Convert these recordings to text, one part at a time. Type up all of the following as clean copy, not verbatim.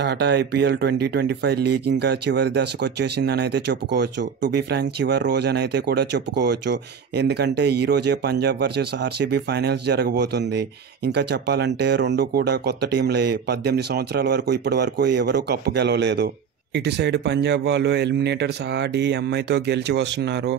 Tata IPL 2025 league ఇంకా చివరి దశకు వచ్చేసిందని అయితే చెప్పుకోవచ్చు. టు బీ ఫ్రాంక్ చివరి రోజు అని అయితే కూడా చెప్పుకోవచ్చు. ఎందుకంటే ఈరోజే పంజాబ్ వర్సెస్ ఆర్సీబీ ఫైనల్స్ జరగబోతుంది. ఇంకా చెప్పాలంటే రెండు కూడా కొత్త టీంలే. 18 సంవత్సరాల వరకు ఇప్పటి వరకు ఎవరూ కప్పు గెలవలేదు. ఇటు సైడ్ పంజాబ్ వాళ్ళు ఎలిమినేటర్స్ ఆడి ఎంఐతో గెలిచి వస్తున్నారు.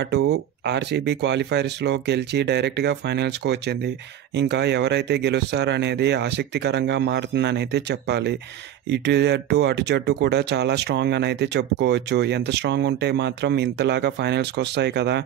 అటు ఆర్సీబీ క్వాలిఫైర్స్లో గెలిచి డైరెక్ట్గా ఫైనల్స్కి వచ్చింది. ఇంకా ఎవరైతే గెలుస్తారనేది ఆసక్తికరంగా మారుతుందని అయితే చెప్పాలి. ఇటు జట్టు అటు జట్టు కూడా చాలా స్ట్రాంగ్ అని అయితే చెప్పుకోవచ్చు. ఎంత స్ట్రాంగ్ ఉంటే మాత్రం ఇంతలాగా ఫైనల్స్కి వస్తాయి కదా,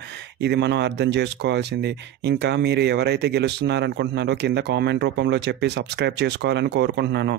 ఇది మనం అర్థం చేసుకోవాల్సింది. ఇంకా మీరు ఎవరైతే గెలుస్తున్నారనుకుంటున్నారో కింద కామెంట్ రూపంలో చెప్పి సబ్స్క్రైబ్ చేసుకోవాలని కోరుకుంటున్నాను.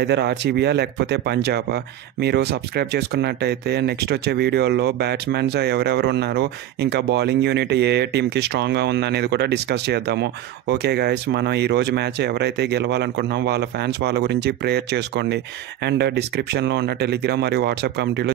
ఐదర్ ఆర్సీబీయా లేకపోతే పంజాబా. మీరు సబ్స్క్రైబ్ చేసుకున్నట్టయితే నెక్స్ట్ వచ్చే వీడియోల్లో బ్యాట్స్మెన్స్ ఎవరెవరు ఉన్నారు, ఇంకా బౌలింగ్ యూనిట్ ఏ టీంకి స్ట్రాంగ్గా ఉందనేది కూడా డిస్కస్ చేద్దాము. ఓకే గైస్, మనం ఈరోజు మ్యాచ్ ఎవరైతే గెలవాలనుకుంటున్నామో వాళ్ళ ఫ్యాన్స్ వాళ్ళ గురించి ప్రేయర్ చేసుకోండి. అండ్ డిస్క్రిప్షన్లో ఉన్న టెలిగ్రామ్ మరియు వాట్సాప్ కమ్యూనిటీలో